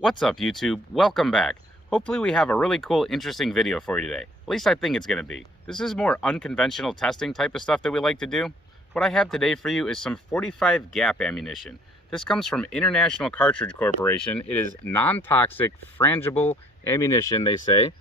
What's up, YouTube? Welcome back. Hopefully we have a really cool, interesting video for you today. At least I think it's going to be. This is more unconventional testing type of stuff that we like to do. What I have today for you is some 45 gap ammunition. This comes from International Cartridge Corporation. It is non-toxic, frangeable ammunition, they say.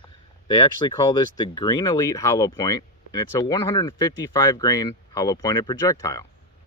They actually call this the Green Elite Hollow Point, and it's a 155 grain hollow pointed projectile.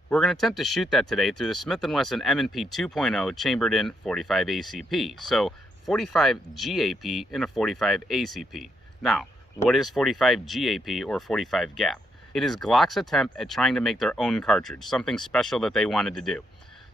We're going to attempt to shoot that today through the Smith & Wesson M&P 2.0 chambered in 45 ACP. So 45 GAP in a 45 ACP. Now, what is 45 GAP or 45 gap? It is Glock's attempt at trying to make their own cartridge, something special that they wanted to do.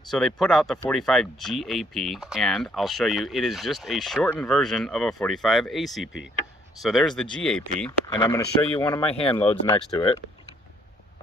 So they put out the 45 GAP, and I'll show you, it is just a shortened version of a 45 ACP. So there's the GAP, and I'm going to show you one of my hand loads next to it.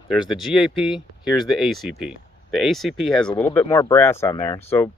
There's the GAP, here's the ACP. The ACP has a little bit more brass on there, so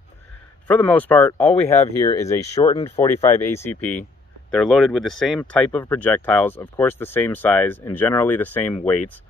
for the most part, all we have here is a shortened 45 ACP. They're loaded with the same type of projectiles, of course the same size, and generally the same weights.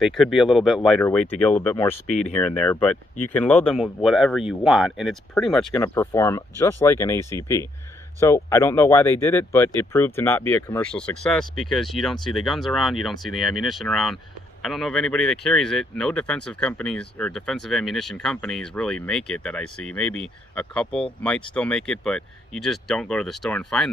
They could be a little bit lighter weight to get a little bit more speed here and there, but you can load them with whatever you want, and it's pretty much going to perform just like an ACP. So I don't know why they did it, but it proved to not be a commercial success because you don't see the guns around, you don't see the ammunition around. I don't know of anybody that carries it. No defensive companies or defensive ammunition companies really make it that I see. Maybe a couple might still make it, but you just don't go to the store and find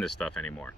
this stuff anymore.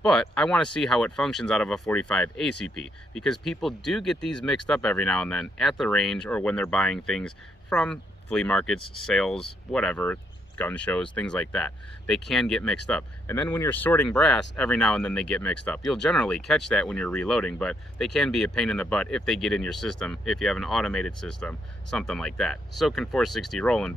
But I want to see how it functions out of a 45 ACP, because people do get these mixed up every now and then at the range or when they're buying things from flea markets, sales, whatever, gun shows, things like that. They can get mixed up. And then when you're sorting brass, every now and then they get mixed up. You'll generally catch that when you're reloading, but they can be a pain in the butt if they get in your system, if you have an automated system, something like that. So can 460 Roland,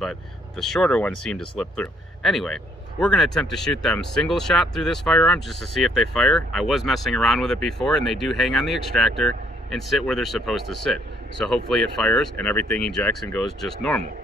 but the shorter ones seem to slip through. Anyway, we're going to attempt to shoot them single shot through this firearm just to see if they fire. I was messing around with it before, and they do hang on the extractor and sit where they're supposed to sit. So hopefully it fires and everything ejects and goes just normal.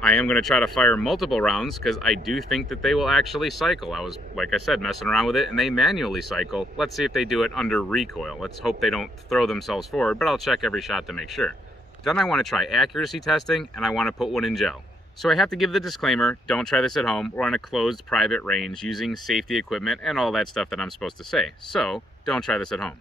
I am going to try to fire multiple rounds because I do think that they will actually cycle. I was, like I said, messing around with it and they manually cycle. Let's see if they do it under recoil. Let's hope they don't throw themselves forward, but I'll check every shot to make sure. Then I want to try accuracy testing and I want to put one in gel. So I have to give the disclaimer, don't try this at home. We're on a closed private range using safety equipment and all that stuff that I'm supposed to say. So don't try this at home.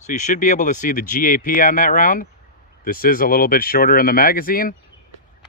So you should be able to see the GAP on that round. This is a little bit shorter in the magazine.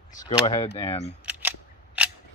Let's go ahead and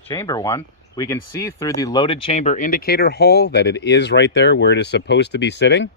chamber one. We can see through the loaded chamber indicator hole that it is right there where it is supposed to be sitting.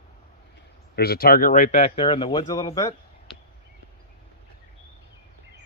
There's a target right back there in the woods a little bit.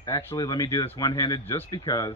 Actually, let me do this one-handed just because.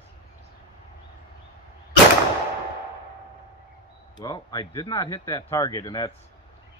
Well, I did not hit that target, and I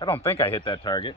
don't think I hit that target.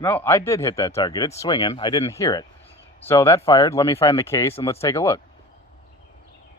No, I did hit that target. It's swinging. I didn't hear it. So that fired. Let me find the case and let's take a look.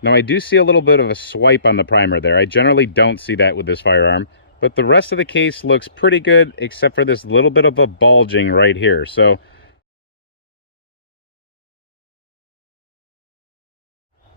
Now I do see a little bit of a swipe on the primer there. I generally don't see that with this firearm, but the rest of the case looks pretty good except for this little bit of a bulging right here. So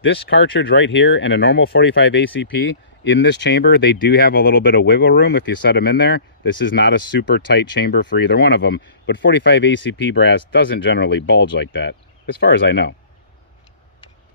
this cartridge right here and a normal 45 ACP, in this chamber, they do have a little bit of wiggle room if you set them in there. This is not a super tight chamber for either one of them, but 45 ACP brass doesn't generally bulge like that, as far as I know.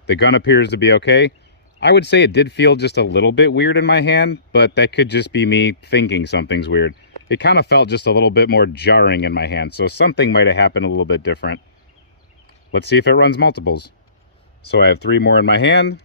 The gun appears to be okay. I would say it did feel just a little bit weird in my hand, but that could just be me thinking something's weird. It kind of felt just a little bit more jarring in my hand, so something might have happened a little bit different. Let's see if it runs multiples. So I have 3 more in my hand.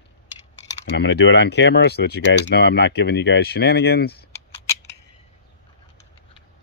And I'm going to do it on camera so that you guys know I'm not giving you guys shenanigans.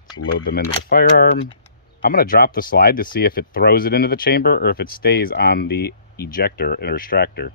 Let's load them into the firearm. I'm going to drop the slide to see if it throws it into the chamber or if it stays on the ejector or extractor.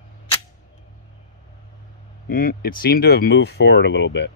It seemed to have moved forward a little bit.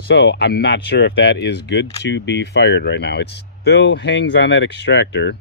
So I'm not sure if that is good to be fired right now. It still hangs on that extractor.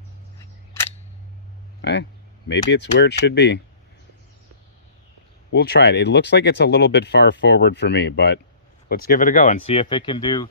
Maybe it's where it should be. We'll try it. It looks like it's a little bit far forward for me, but let's give it a go and see if it can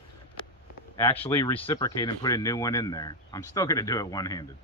actually reciprocate and put a new one in there. I'm still going to do it one-handed.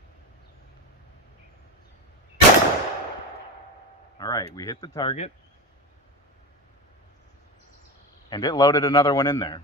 All right, we hit the target. And it loaded another one in there.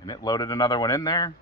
And it loaded another one in there.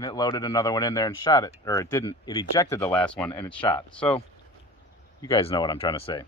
and it loaded another one in there and shot it. Or it didn't, it ejected the last one and it shot. So you guys know what I'm trying to say.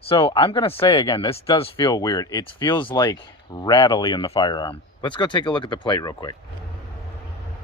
So I'm gonna say again, this does feel weird. It feels like rattly in the firearm. Let's go take a look at the plate real quick.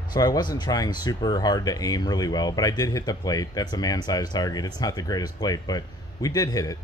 So I wasn't trying super hard to aim really well, but I did hit the plate. That's a man-sized target. It's not the greatest plate, but we did hit it.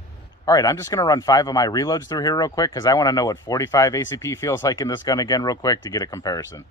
All right, I'm just gonna run 5 of my reloads through here real quick because I wanna know what 45 ACP feels like in this gun again real quick to get a comparison.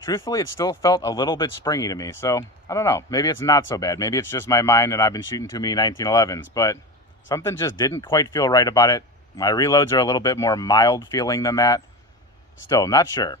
Truthfully, it still felt a little bit springy to me, so I don't know. Maybe it's not so bad. Maybe it's just my mind and I've been shooting too many 1911s, but something just didn't quite feel right about it. My reloads are a little bit more mild feeling than that. Still, not sure.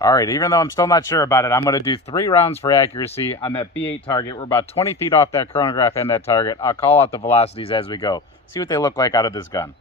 All right, even though I'm still not sure about it, I'm gonna do 3 rounds for accuracy on that B8 target. We're about 20 feet off that chronograph and that target. I'll call out the velocities as we go. See what they look like out of this gun.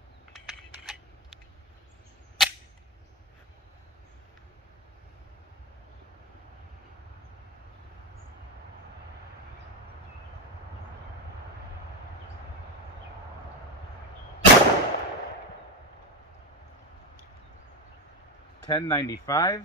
$10.95.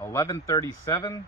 $11.37.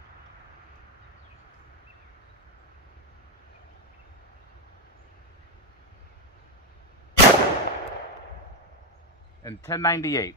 And $10.98.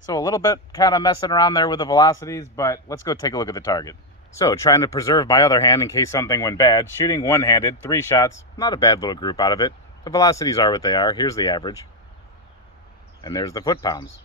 So a little bit kind of messing around there with the velocities, but let's go take a look at the target. So trying to preserve my other hand in case something went bad, shooting one-handed, 3 shots, not a bad little group out of it. The velocities are what they are. Here's the average. And there's the foot-pounds.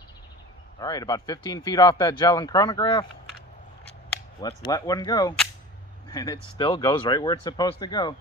All right, about 15 feet off that gel and chronograph. Let's let one go. And it still goes right where it's supposed to go.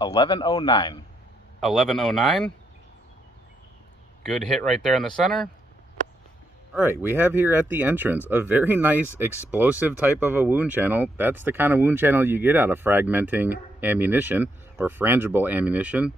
$11.09. $11.09. Good hit right there in the center. All right, we have here at the entrance a very nice explosive type of a wound channel. That's the kind of wound channel you get out of fragmenting ammunition or frangeable ammunition,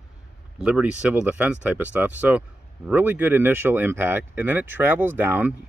Liberty civil defense type of stuff. So really good initial impact, and then it travels down.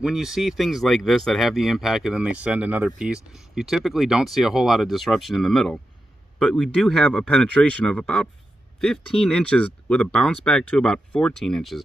When you see things like this that have the impact and then they send another piece, you typically don't see a whole lot of disruption in the middle. But we do have a penetration of about 15 inches with a bounce back to about 14 inches.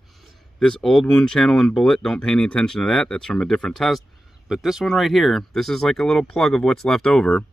This old wound channel and bullet, don't pay any attention to that. That's from a different test. But this one right here, this is like a little plug of what's left over.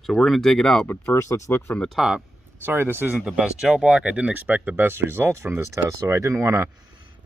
So we're going to dig it out. But first, let's look from the top. Sorry, this isn't the best gel block. I didn't expect the best results from this test, so I didn't want to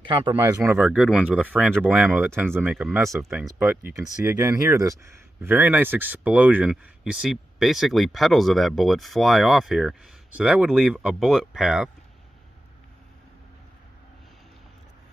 compromise one of our good ones with a frangible ammo that tends to make a mess of things. But you can see again here, this very nice explosion. You see basically petals of that bullet fly off here. So that would leave a bullet path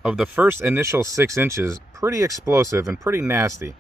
of the first initial 6 inches, pretty explosive and pretty nasty.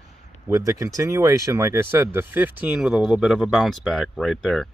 With the continuation, like I said, the 15 with a little bit of a bounce back right there.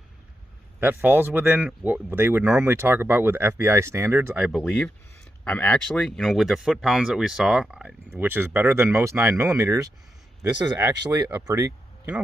That falls within what they would normally talk about with FBI standards, I believe. I'm actually, with the foot-pounds that we saw, which is better than most 9mm, this is actually a pretty,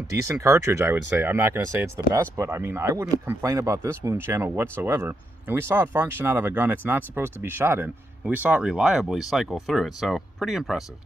decent cartridge, I would say. I'm not going to say it's the best, but I mean, I wouldn't complain about this wound channel whatsoever. And we saw it function out of a gun it's not supposed to be shot in. And we saw it reliably cycle through it, so pretty impressive.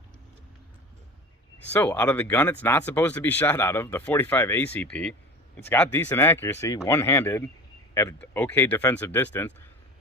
So, out of the gun it's not supposed to be shot out of, the 45 ACP, it's got decent accuracy, one-handed, at an okay defensive distance.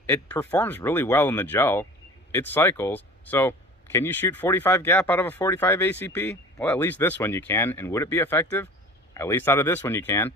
It performs really well in the gel. It cycles. So, can you shoot 45 gap out of a 45 ACP? Well, at least this one you can. And would it be effective? At least out of this one you can.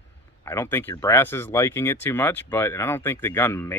I don't think your brass is liking it too much, and I don't think the gun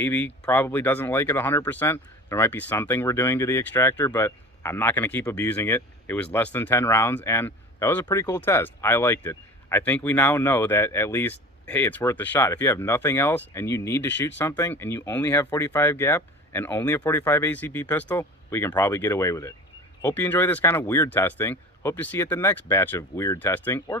probably doesn't like it 100%. There might be something we're doing to the extractor, but I'm not going to keep abusing it. It was less than 10 rounds, and that was a pretty cool test. I liked it. I think we now know that at least, hey, it's worth the shot. If you have nothing else and you need to shoot something and you only have 45 gap and only a 45 ACP pistol, we can probably get away with it. Hope you enjoy this kind of weird testing. Hope to see you at the next batch of weird testing or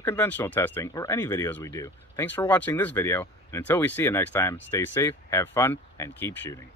conventional testing or any videos we do. Thanks for watching this video, and until we see you next time, stay safe, have fun, and keep shooting.